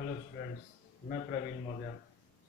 Hello students, मैं प्रवीण मौर्य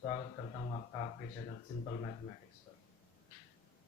स्वागत करता हूं आपका आपके चैनल सिंपल मैथमेटिक्स पर।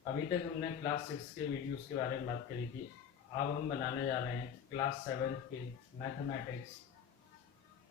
अभी तक हमने क्लास 6 के वीडियोस के बारे में बात करी थी। अब हम बनाने जा रहे हैं क्लास 7 के मैथमेटिक्स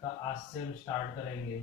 का। आज से हम स्टार्ट करेंगे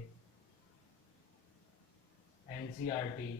NCERT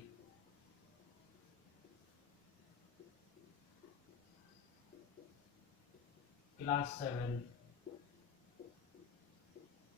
class 7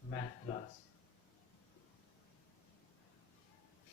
math class.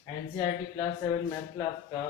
NCERT class 7 math class का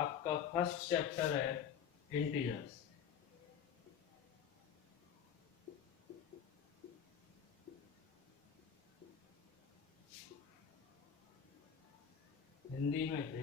आपका फर्स्ट चैप्टर है इंटीजर्स। हिंदी में थे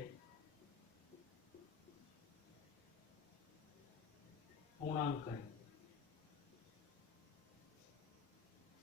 पूर्णांक।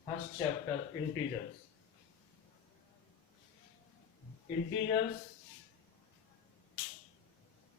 First chapter integers. Integers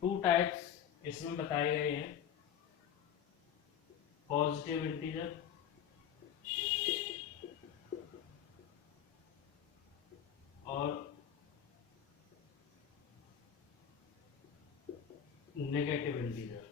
two types इसमें बताए गए हैं, पॉजिटिव इंटीजर और नेगेटिव इंटीजर।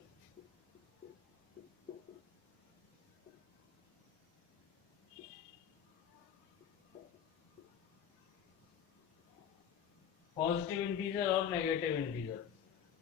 पॉजिटिव इंटीजर और नेगेटिव इंटीजर,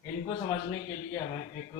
इनको समझने के लिए हमें एक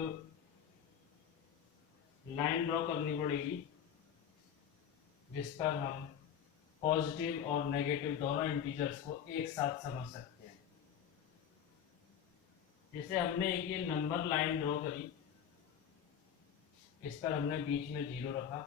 लाइन ड्रॉ करनी पड़ेगी जिस पर हम पॉजिटिव और नेगेटिव दोनों इंटीजर्स को एक साथ समझ सकते हैं। जैसे हमने एक ये नंबर लाइन ड्रॉ करी, इस पर हमने बीच में 0 रखा,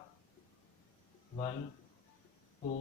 1 2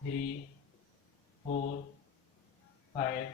3 4 5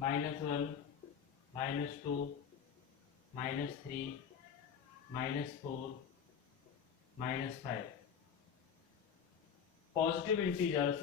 -1 -2 -3 -4 -5। पॉजिटिव इंटीजर्स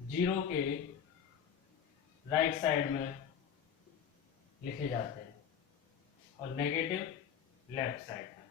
0 के राइट साइड में लिखे जाते हैं और नेगेटिव लेफ्ट साइड में।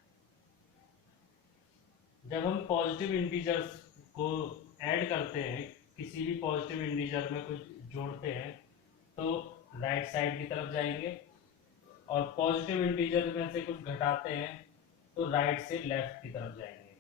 जब हम पॉजिटिव इंटीजर्स को ऐड करते हैं, किसी भी पॉजिटिव इंटीजर में कुछ जोड़ते हैं तो राइट साइड की तरफ जाएंगे, और पॉजिटिव इंटीजर में से कुछ घटाते हैं तो राइट से लेफ्ट की तरफ जाएंगे।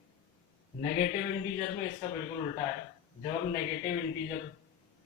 नेगेटिव इंटीजर में इसका बिल्कुल उल्टा है। जब हम नेगेटिव इंटीजर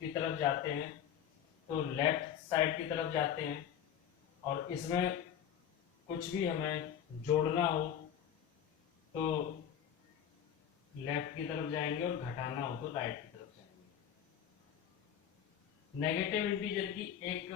की तरफ जाते हैं तो लेफ्ट साइड की तरफ जाते हैं, और इसमें कुछ भी हमें जोड़ना हो तो लेफ्ट की तरफ जाएंगे और घटाना हो तो राइट की तरफ जाएंगे। नेगेटिव इंटीजर की एक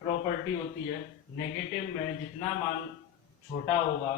प्रॉपर्टी होती है, नेगेटिव में जितना मान छोटा होगा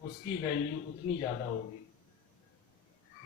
उसकी वैल्यू उतनी ज़्यादा होगी।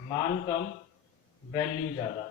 मान कम वैल्यू ज़्यादा,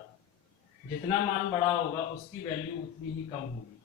जितना मान बड़ा होगा उसकी वैल्यू उतनी ही कम होगी।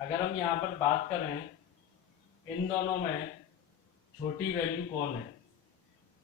अगर हम यहाँ पर बात करें इन दोनों में छोटी वैल्यू कौन है,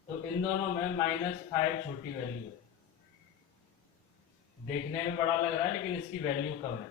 तो इन दोनों में -5 छोटी वैल्यू है। देखने में बड़ा लग रहा है लेकिन इसकी वैल्यू कम है।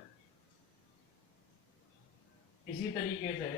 इसी तरीके से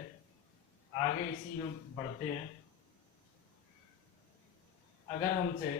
आगे इसी में बढ़ते हैं। अगर हमसे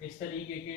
इस तरीके के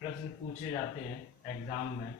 प्रश्न पूछे जाते हैं एग्जाम में,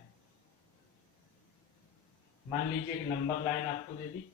मान लीजिए एक नंबर लाइन आपको दे दी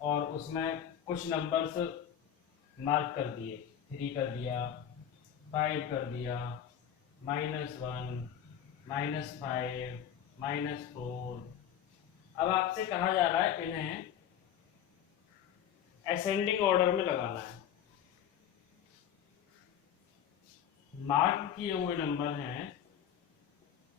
और उसमें कुछ नंबर्स मार्क कर दिए, 3 कर दिया, 5 कर दिया, -1 -5 -4। अब आपसे कहा जा रहा है इन्हें असेंडिंग ऑर्डर में लगाना है। मार्क किए हुए नंबर हैं,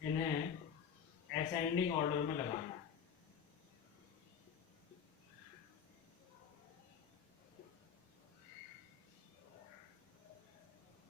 इन्हें असेंडिंग ऑर्डर में लगाना है।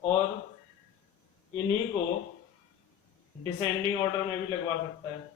और इन्हीं को डिसेंडिंग ऑर्डर में भी लगवा सकता है।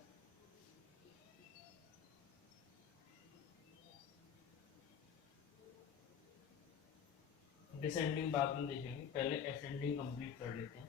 डिसेंडिंग बाद में देखेंगे, पहले असेंडिंग कंप्लीट कर लेते हैं।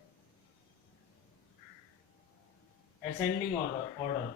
असेंडिंग ऑर्डर,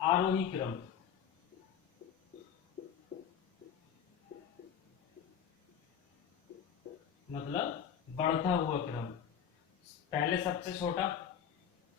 आरोही क्रम। मतलब बढ़ता हुआ क्रम, पहले सबसे छोटा,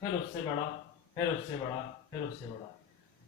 फिर उससे बड़ा, फिर उससे बड़ा, फिर उससे बड़ा।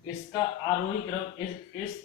इसका आरोही क्रम इस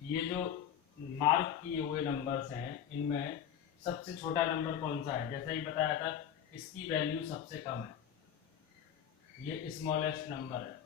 ये जो मार्क किए हुए नंबर्स हैं इनमें सबसे छोटा नंबर कौन सा है, जैसा ही बताया था इसकी वैल्यू सबसे कम है, ये स्मॉलेस्ट नंबर है।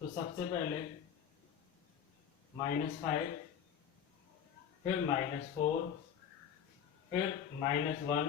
तो सबसे पहले -5, फिर -4, फिर -1,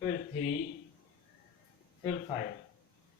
फिर 3, फिर 5।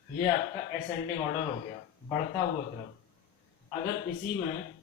ये आपका असेंडिंग ऑर्डर हो गया, बढ़ता हुआ क्रम। अगर इसी में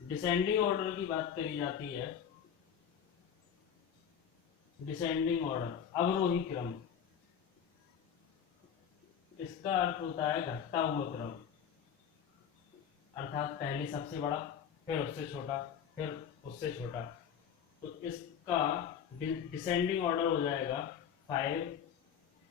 डिसेंडिंग ऑर्डर की बात करी जाती है, डिसेंडिंग ऑर्डर अवरोही क्रम, इसका अर्थ होता है घटता हुआ क्रम, अर्थात पहले सबसे बड़ा, फिर उससे छोटा, फिर उससे छोटा। तो इसका डिसेंडिंग ऑर्डर हो जाएगा 5,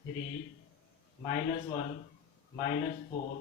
3, -1, -4,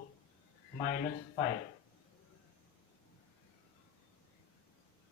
-5।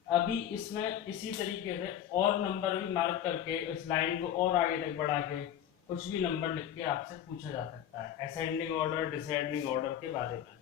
अभी इसमें इसी तरीके से और नंबर भी मार्क करके इस लाइन को और आगे तक बढ़ा के कुछ भी नंबर लिख के आपसे पूछा जा सकता है असेंडिंग ऑर्डर डिसेंडिंग ऑर्डर के बारे में।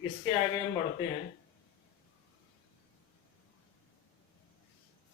इसके आगे हम बढ़ते हैं।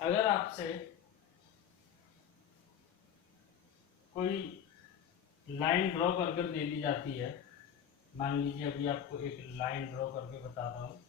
अगर आपसे कोई लाइन ड्रॉ कर दे दी जाती है, मान लीजिए अभी आपको एक लाइन ड्रॉ करके बताता हूँ,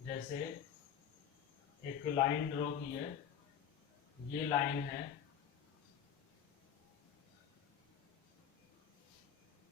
जैसे एक लाइन ड्रॉ की है, ये लाइन है,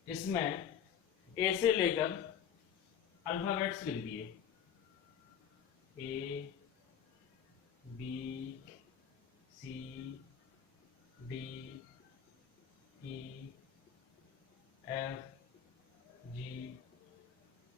इसमें ए से लेकर अल्फाबेट्स लिख दिए, A B C D E F G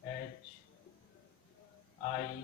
H I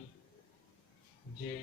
J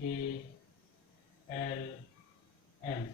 K L M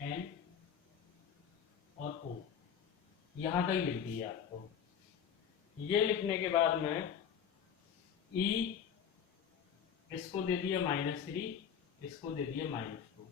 N और ओ, यहां तक लिख दिया आपको। ये लिखने के बाद में ई इसको दे दिया -3, इसको दे दिया -2।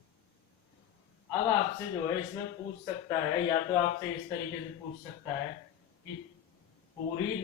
अब आपसे जो है इसमें पूछ सकता है, या तो आपसे इस तरीके से पूछ सकता है कि पूरी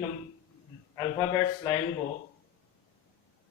अल्फाबेट्स लाइन को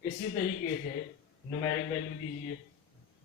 इसी तरीके से न्यूमेरिक वैल्यू दीजिए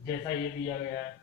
जैसा ये दिया गया है।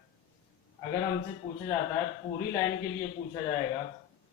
अगर हमसे पूछा जाता है पूरी लाइन के लिए पूछा जाएगा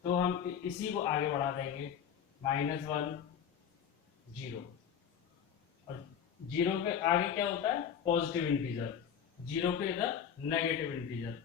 तो हम इसी को आगे बढ़ा देंगे, -1 0, और 0 के आगे क्या होता है पॉजिटिव इंटीजर, 0 के इधर नेगेटिव इंटीजर,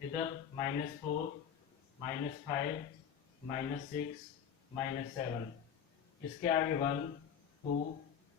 इधर -4, -5, -6, -7, इसके आगे 1 2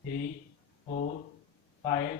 3 4 5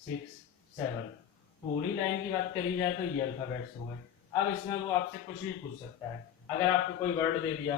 6 7। पूरी लाइन की बात करी जाए तो ये अल्फाबेट्स हो गए। अब इसमें वो आपसे कुछ भी पूछ सकता है। अगर आपको कोई वर्ड दे दिया,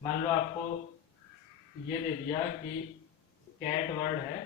मान लो आपको ये दे दिया कि कैट वर्ड है,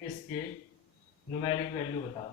इसके न्यूमेरिक वैल्यू बताओ,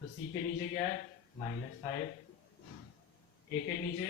तो सी के नीचे क्या है -5, ए के नीचे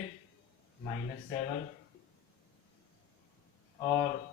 -7, और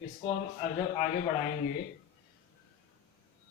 इसको हम जब आगे बढ़ाएंगे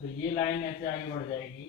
तो ये लाइन ऐसे आगे बढ़ जाएगी,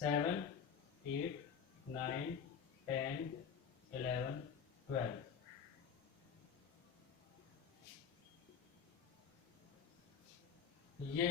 7 8 9 10 11 12। ये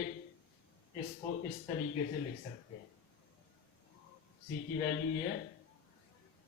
इसको इस तरीके से लिख सकते हैं, सी की वैल्यू ये है,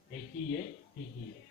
ए की ये, टी की ये।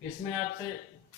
इसमें आपसे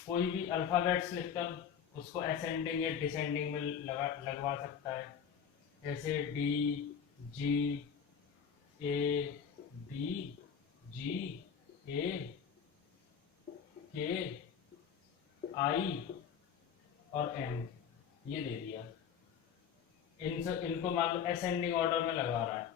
कोई भी अल्फाबेट्स लिखकर उसको असेंडिंग या डिसेंडिंग में लगवा सकता है, जैसे डी जी ए बी जी ए के आई और एम, ये दे दिया। इनको मान लो असेंडिंग ऑर्डर में लगा रहा है,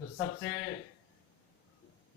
तो सबसे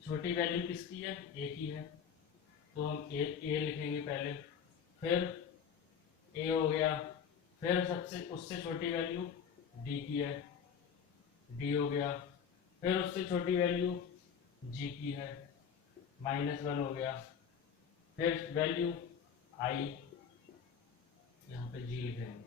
छोटी वैल्यू किसकी है, ए की है, तो हम ए लिखेंगे पहले, फिर ए हो गया, फिर सबसे उससे छोटी वैल्यू डी की है, डी हो गया, फिर उससे छोटी वैल्यू जी की है, -1 हो गया, फिर वैल्यू आई, यहाँ पे जी लिखेंगे,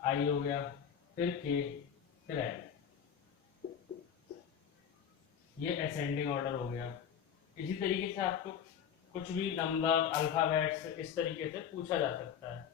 आई हो गया, फिर के, फिर एल। ये असेंडिंग ऑर्डर हो गया। इसी तरीके से आपको कुछ भी नंबर अल्फाबेट्स इस तरीके से पूछा जा सकता है।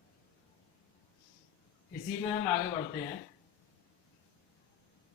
इसी में हम आगे बढ़ते हैं।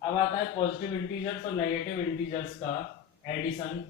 अब आता है पॉजिटिव इंटीजर्स और नेगेटिव इंटीजर्स का एडिशन,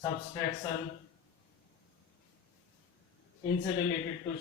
सब्सट्रैक्शन, इनसे रिलेटेड कुछ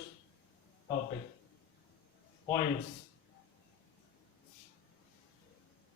टॉपिक पॉइंट्स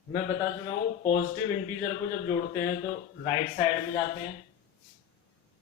मैं बता चुका हूं। पॉजिटिव इंटीजर को जब जोड़ते हैं तो राइट साइड में जाते हैं,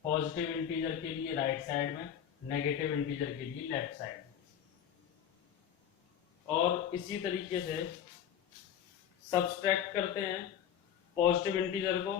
पॉजिटिव इंटीजर के लिए राइट साइड में, नेगेटिव इंटीजर के लिए लेफ्ट साइड में। और इसी तरीके से सब्सट्रैक्ट करते हैं पॉजिटिव इंटीजर को,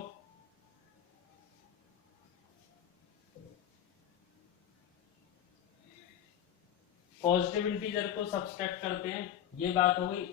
पॉजिटिव इंटीजर को सब्सट्रैक्ट करते हैं। ये बात हो गई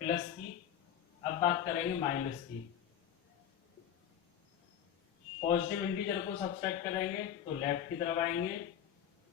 प्लस की। अब बात करेंगे माइनस की। पॉजिटिव इंटीजर को सब्सट्रैक्ट करेंगे तो लेफ्ट की तरफ आएंगे,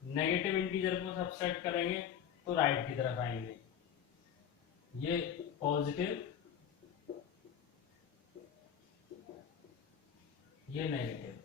नेगेटिव इंटीजर को सब्सट्रैक्ट करेंगे तो राइट की तरफ आएंगे। ये पॉजिटिव, ये नेगेटिव।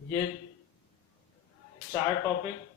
ये 4 टॉपिक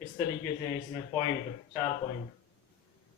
इस तरीके से हैं, इसमें पॉइंट 4 पॉइंट।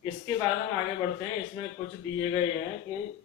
इसके बाद हम आगे बढ़ते हैं। इसमें कुछ दिए गए हैं कि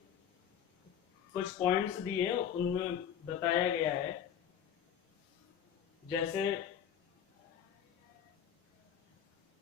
कुछ पॉइंट्स दिए हैं, उनमें बताया गया है जैसे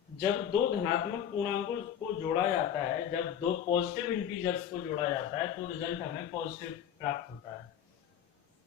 जब दो धनात्मक पूर्णांकों को जोड़ा जाता है, जब दो पॉजिटिव इंटीजर्स को जोड़ा जाता है तो रिजल्ट हमें पॉजिटिव प्राप्त होता है।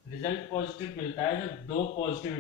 रिजल्ट पॉजिटिव मिलता है जब दो पॉजिटिव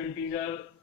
इंटीजर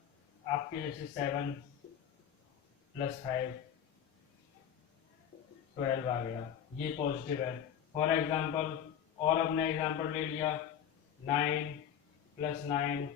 आपके जैसे 7 + 5 12 आ गया, ये पॉजिटिव है। फॉर एग्जांपल, और हमने एग्जांपल ले लिया 9 + 9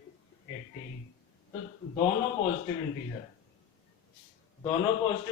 18, तो दोनों पॉजिटिव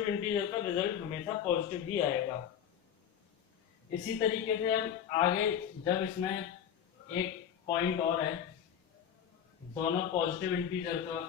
इंटीजर का रिजल्ट हमेशा पॉजिटिव ही आएगा। इसी तरीके से हम आगे, जब इसमें एक पॉइंट और है, दोनों पॉजिटिव इंटीजर का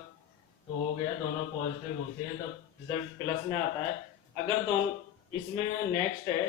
तो हो गया, दोनों पॉजिटिव होते हैं तब रिजल्ट प्लस में आता है। अगर दोनों, इसमें नेक्स्ट है,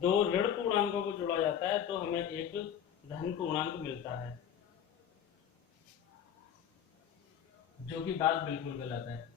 दो ऋण पूर्णांकों को जोड़ा जाता है तो हमें एक धन पूर्णांक मिलता है, जो कि बात बिल्कुल गलत है।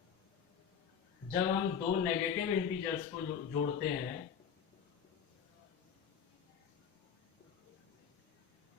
जब हम दो नेगेटिव इंटीजर्स को जोड़ते हैं,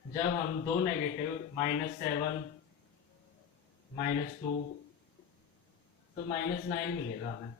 जब हम दो नेगेटिव -7 -2, तो -9 मिलेगा हमें।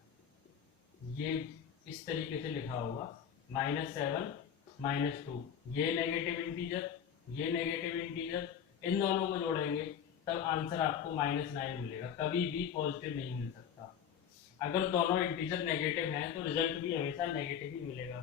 ये इस तरीके से लिखा होगा -7 -2, ये नेगेटिव इंटीजर, ये नेगेटिव इंटीजर, इन दोनों को जोड़ेंगे तब आंसर आपको -9 मिलेगा। कभी भी पॉजिटिव नहीं मिल सकता। अगर दोनों इंटीजर नेगेटिव हैं तो रिजल्ट भी हमेशा नेगेटिव ही मिलेगा।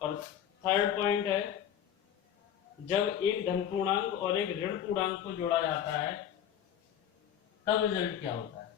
और थर्ड पॉइंट है, जब एक धन पूर्णांक और एक ऋण पूर्णांक को जोड़ा जाता है तब रिजल्ट क्या होता है,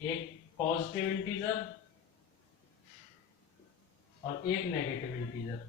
एक पॉजिटिव इंटीजर और एक नेगेटिव इंटीजर।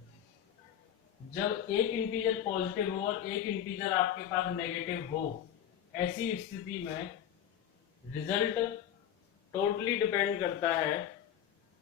जब एक इंटीजर पॉजिटिव हो और एक इंटीजर आपके पास नेगेटिव हो, ऐसी स्थिति में रिजल्ट टोटली डिपेंड करता है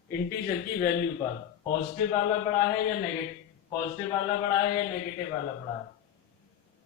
इंटीजर की वैल्यू पर। पॉजिटिव वाला बड़ा है या नेगेटिव वाला बड़ा है,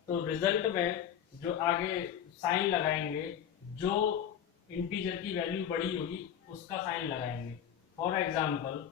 तो रिजल्ट में जो आगे साइन लगाएंगे, जो इंटीजर की वैल्यू बड़ी होगी उसका साइन लगाएंगे। फॉर एग्जांपल,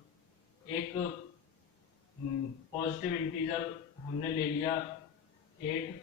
एक पॉजिटिव इंटीजर हमने ले लिया 8,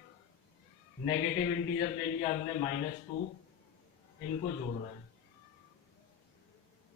नेगेटिव इंटीजर ले लिया हमने -2, इनको जोड़ रहे हैं।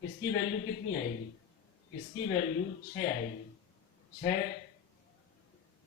इसकी वैल्यू कितनी आएगी, इसकी वैल्यू 6 आएगी। 6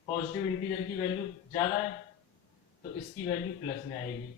पॉजिटिव इंटीजर की वैल्यू ज़्यादा है तो इसकी वैल्यू प्लस में आएगी।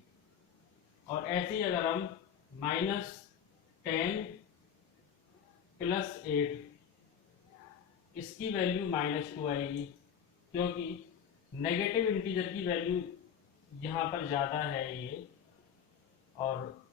और ऐसे ही अगर हम -10 + 8 इसकी वैल्यू -2 आएगी, क्योंकि नेगेटिव इंटीजर की वैल्यू यहाँ पर ज़्यादा है ये, और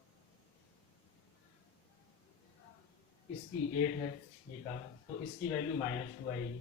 इसकी 8 है ये कम है, तो इसकी वैल्यू -2 आएगी।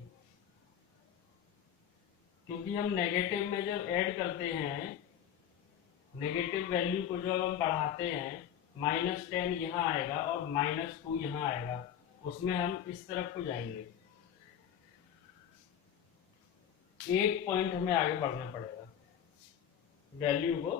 क्योंकि हम नेगेटिव में जब ऐड करते हैं, नेगेटिव वैल्यू को जब हम बढ़ाते हैं, -10 यहाँ आएगा और -2 यहाँ आएगा, उसमें हम इस तरफ को जाएंगे, 1 पॉइंट हमें आगे बढ़ना पड़ेगा वैल्यू को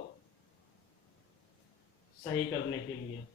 सही करने के लिए।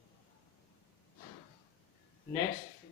नेक्स्ट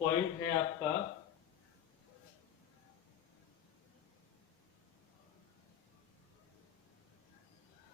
पॉइंट है आपका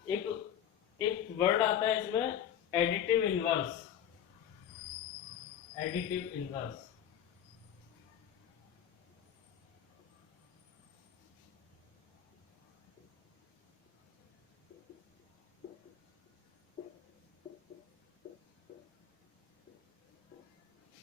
एक वर्ड आता है इसमें, एडिटिव इनवर्स। एडिटिव इनवर्स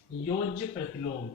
योज्य प्रतिलोम।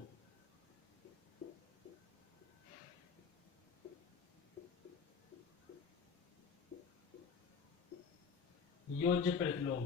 योज्य प्रतिलोम,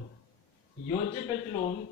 योज्य प्रतिलोम,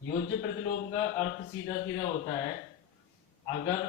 योज्य प्रतिलोम का अर्थ सीधा सीधा होता है, अगर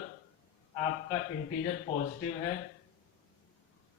आपका इंटीजर पॉजिटिव है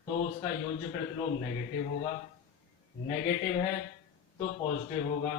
तो उसका योज्य प्रतिलोम नेगेटिव होगा, नेगेटिव है तो पॉजिटिव होगा।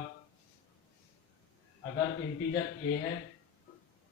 अगर इंटीजर ए है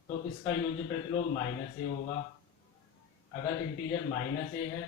तो इसका योज्य प्रतिलोम -a होगा, अगर इंटीजर -a है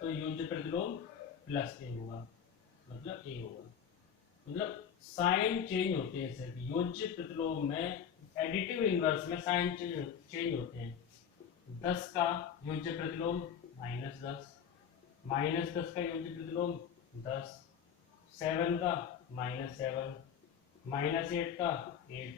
तो योज्य प्रतिलोम +a होगा, मतलब a होगा। मतलब साइन चेंज होते हैं सिर्फ योज्य प्रतिलोम में, एडिटिव इनवर्स में साइन चेंज होते हैं। 10 का योज्य प्रतिलोम -10, -10 का योज्य प्रतिलोम 10, 7 का -7, -8 का 8।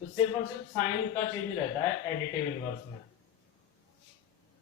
तो सिर्फ और सिर्फ साइन का चेंज रहता है एडिटिव इनवर्स में।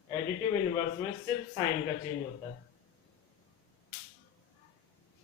एडिटिव इनवर्स में सिर्फ साइन का चेंज होता है।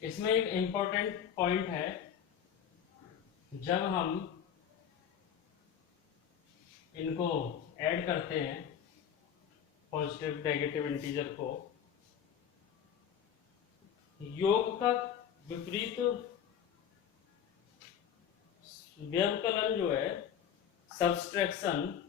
इसमें एक इंपॉर्टेंट पॉइंट है, जब हम इनको ऐड करते हैं पॉजिटिव नेगेटिव इंटीजर को, योग का विपरीत व्यवकलन जो है, सब्सट्रैक्शन,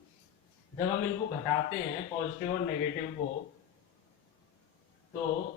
जब हम इनको घटाते हैं पॉजिटिव और नेगेटिव को, तो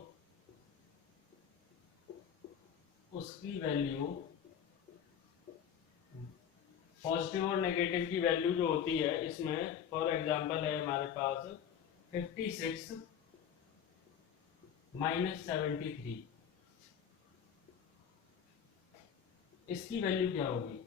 उसकी वैल्यू, पॉजिटिव और नेगेटिव की वैल्यू जो होती है, इसमें फॉर एग्जांपल है हमारे पास 56 - 73, इसकी वैल्यू क्या होगी?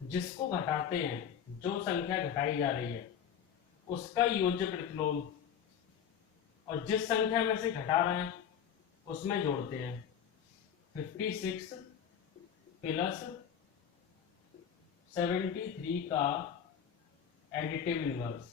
जिसको घटाते हैं, जो संख्या घटाई जा रही है उसका योज्य प्रतिलोम, और जिस संख्या में से घटा रहे हैं उसमें जोड़ते हैं। 56 + 73 का एडिटिव इनवर्स,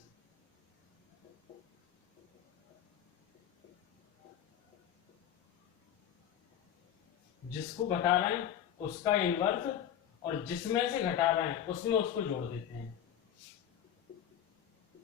जिसको घटा रहे हैं उसका इनवर्स, और जिसमें से घटा रहे हैं उसमें उसको जोड़ देते हैं।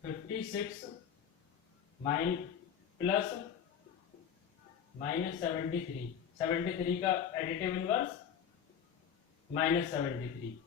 56 + -73, 73 का एडिटिव इनवर्स -73,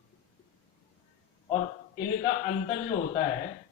और इनका अंतर जो होता है,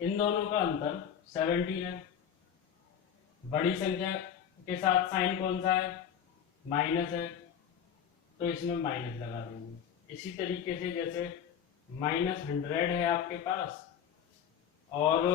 इन दोनों का अंतर 17 है। बड़ी संख्या के साथ साइन कौन सा है? माइनस है, तो इसमें माइनस लगा देंगे। इसी तरीके से जैसे -100 है आपके पास और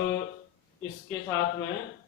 इसके साथ में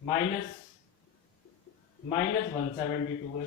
-172 है,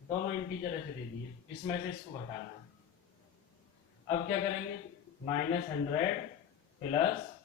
दोनों इंटीजर ऐसे दे दिए, इसमें से इसको घटाना है। अब क्या करेंगे? -100 प्लस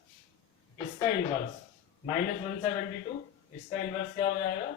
इसका इनवर्स -172, इसका इनवर्स क्या हो जाएगा?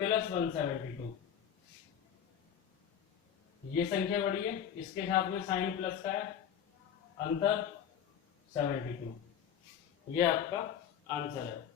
+172। ये संख्या बड़ी है, इसके साथ में साइन प्लस का है, अंतर 72। ये आपका आंसर है।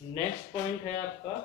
नेक्स्ट पॉइंट है आपका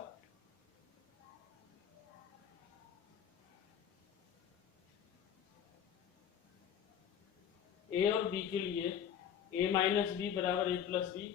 ए और बी के लिए ए माइनस बी बराबर ए प्लस बी।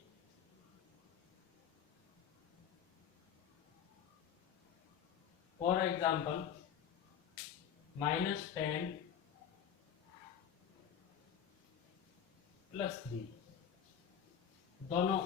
फॉर एग्जाम्पल -10 + 3, दोनों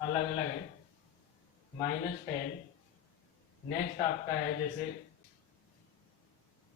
अलग अलग है। -10, नेक्स्ट आपका है जैसे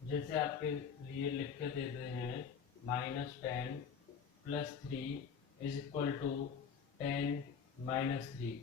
जैसे आपके लिए लिख के देते हैं -10 + 3 = 10 - 3।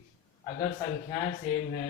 अगर संख्याएं सेम है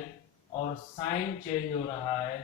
और साइन चेंज हो रहा है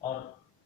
और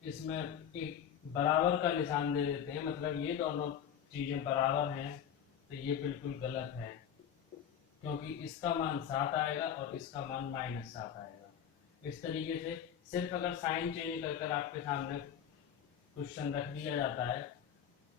इसमें एक बराबर का निशान दे देते हैं, मतलब ये दोनों चीजें बराबर हैं, तो ये बिल्कुल गलत है, क्योंकि इसका मान 7 आएगा और इसका मान -7 आएगा। इस तरीके से सिर्फ अगर साइन चेंज कर कर आपके सामने क्वेश्चन रख दिया जाता है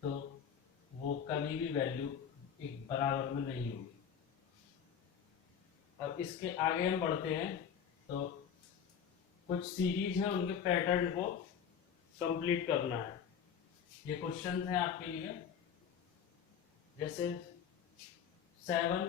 तो वो कभी भी वैल्यू एक बराबर में नहीं होगी। अब इसके आगे हम बढ़ते हैं तो कुछ सीरीज है, उनके पैटर्न को कंप्लीट करना है। ये क्वेश्चन है आपके लिए, जैसे 7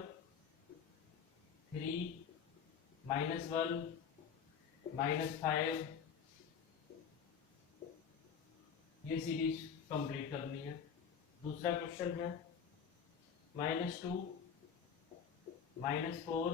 3 -1 -5, ये सीरीज कंप्लीट करनी है। दूसरा क्वेश्चन है -2 -4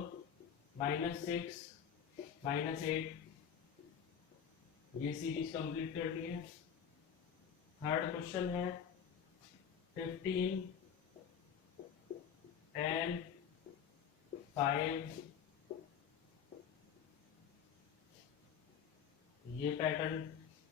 -6 -8, ये सीरीज कंप्लीट करनी है। थर्ड क्वेश्चन है 15 10 5, ये पैटर्न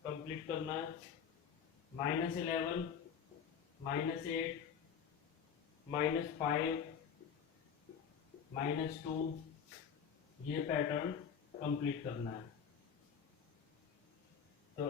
कंप्लीट करना है। -11 -8 -5 -2, ये पैटर्न कंप्लीट करना है। तो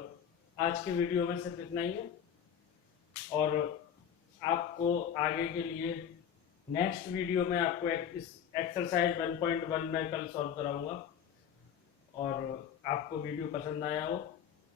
आज के वीडियो में सिर्फ इतना ही है, और आपको आगे के लिए नेक्स्ट वीडियो में आपको इस एक्सरसाइज 1.1 में कल सॉल्व कराऊंगा। और आपको वीडियो पसंद आया हो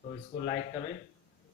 तो इसको लाइक करें,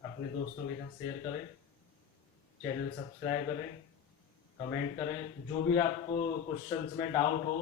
अपने दोस्तों के साथ शेयर करें, चैनल सब्सक्राइब करें, कमेंट करें। जो भी आपको क्वेश्चंस में डाउट हो,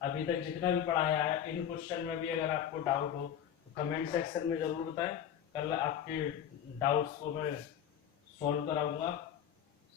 अभी तक जितना भी पढ़ाया है, इन क्वेश्चन में भी अगर आपको डाउट हो तो कमेंट सेक्शन में ज़रूर बताएं। कल आपके डाउट्स को मैं सॉल्व कराऊंगा,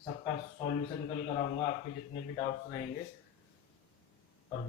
सबका सॉल्यूशन कल कराऊंगा, आपके जितने भी डाउट्स रहेंगे। और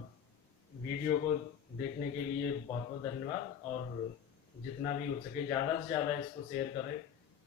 वीडियो को देखने के लिए बहुत बहुत धन्यवाद, और जितना भी हो सके ज़्यादा से ज़्यादा इसको शेयर करें।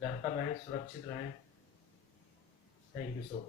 घर पर रहें, सुरक्षित रहें। Thank you so much.